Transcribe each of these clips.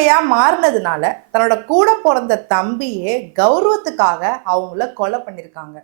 திருநங்கையா மாறினதுனால தன்னோட கூட பிறந்த தம்பியே கௌரவத்துக்காக அவங்கள கொலை பண்ணியிருக்காங்க.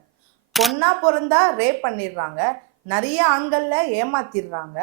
பொண்ணா பிறந்தா ரேப் பண்ணிடுறாங்க, நிறைய ஆண்கள்ல ஏமாத்திடுறாங்க.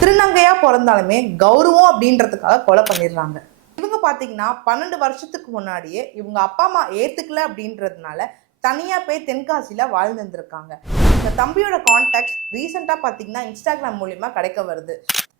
திருநங்கையா பிறந்தாலுமே கௌரவம் அப்படின்றதுக்காக கொலை பண்ணிடுறாங்க. இவங்க பாத்தீங்கன்னா 12 வருஷத்துக்கு முன்னாடியே இவங்க அப்பா அம்மா ஏத்துக்கல அப்படின்றதுனால தனியா போய் தென்காசியில வாழ்ந்து இருந்திருக்காங்க. இந்த தம்பியோட கான்டாக்ட் ரீசெண்டா பாத்தீங்கன்னா இன்ஸ்டாகிராம் மூலியமா கிடைக்க வருது.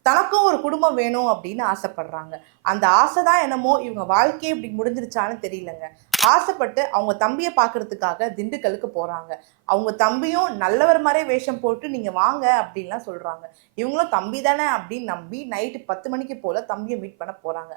தனக்கும் ஒரு குடும்பம் வேணும் அப்படின்னு ஆசைப்படுறாங்க. அந்த ஆசை தான் என்னமோ இவங்க வாழ்க்கையே இப்படி முடிஞ்சிருச்சான்னு தெரியலங்க. ஆசைப்பட்டு அவங்க தம்பியை பார்க்கறதுக்காக திண்டுக்கலுக்கு போறாங்க. அவங்க தம்பியும் நல்லவர் மாதிரியே வேஷம் போட்டு நீங்க வாங்க அப்படின்லாம் சொல்றாங்க. இவங்களும் தம்பி தானே அப்படின்னு நம்பி நைட்டு 10 மணிக்கு போல தம்பியை மீட் பண்ண போறாங்க.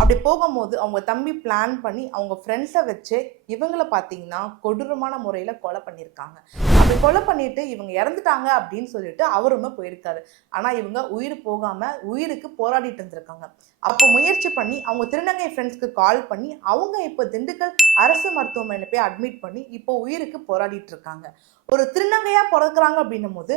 அப்படி போகும்போது அவங்க தம்பி பிளான் பண்ணி அவங்க ஃப்ரெண்ட்ஸை வச்சு இவங்களை பார்த்தீங்கன்னா கொடூரமான முறையில் கொலை பண்ணியிருக்காங்க. அப்படி கொலை பண்ணிட்டு இவங்க இறந்துட்டாங்க அப்படின்னு சொல்லிட்டு அவருமே போயிருக்காரு. ஆனால் இவங்க உயிர் போகாம உயிருக்கு போராடிட்டு இருந்திருக்காங்க. அப்போ முயற்சி பண்ணி அவங்க திருநங்கை ஃப்ரெண்ட்ஸ்க்கு கால் பண்ணி அவங்க இப்போ திண்டுக்கல் அரசு மருத்துவமனையில் போய் அட்மிட் பண்ணி இப்போ உயிருக்கு போராடிட்டு இருக்காங்க. ஒரு திருநங்கையா பிறக்கிறாங்க அப்படின்னும் போது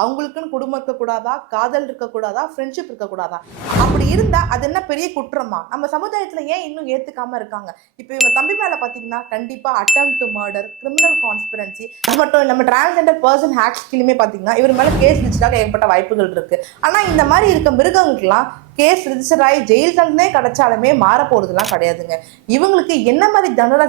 அவங்களுக்குன்னு குடும்பம் இருக்கக்கூடாதா, காதல் இருக்கக்கூடாதா, ஃப்ரெண்ட்ஷிப் இருக்கக்கூடாதா? அப்படி இருந்தா அது என்ன பெரிய குற்றமா? நம்ம சமுதாயத்துல ஏன் இன்னும் ஏத்துக்காம இருக்காங்க? இப்போ இவங்க தம்பி மேல பாத்தீங்கன்னா கண்டிப்பா attempt to murder, criminal conspiracy, அது மட்டும் இல்லாம டிரான்ஸ்ஜெண்டர் பர்சன் ஆக்ட்ஸ்லயுமே பாத்தீங்கன்னா இவர் மேல கேஸ் ரிஜிஸ்டராக ஏற்பட்ட வாய்ப்புகள் இருக்கு. ஆனா இந்த மாதிரி இருக்க மிருகங்களுக்குலாம் கேஸ் ரிஜிஸ்டர் ஆகி ஜெயில் தண்டனை கிடைச்சாலுமே மாற போறதுலாம் கிடையாதுங்க. இவங்களுக்கு என்ன மாதிரி தண்டனை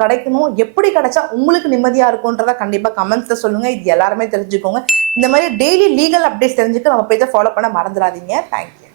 கிடைக்கணும், எப்படி கிடைச்சா உங்களுக்கு நிம்மதியா இருக்கும்ன்றத கண்டிப்பா கமெண்ட்ஸ்ல சொல்லுங்க. இது எல்லாருமே தெரிஞ்சுக்கோங்க. இந்த மாதிரி டெய்லி லீகல் அப்டேட்ஸ் தெரிஞ்சுக்க நம்ம பேஜை ஃபாலோ பண்ண மறந்துடாதீங்க. தேங்க்யூ.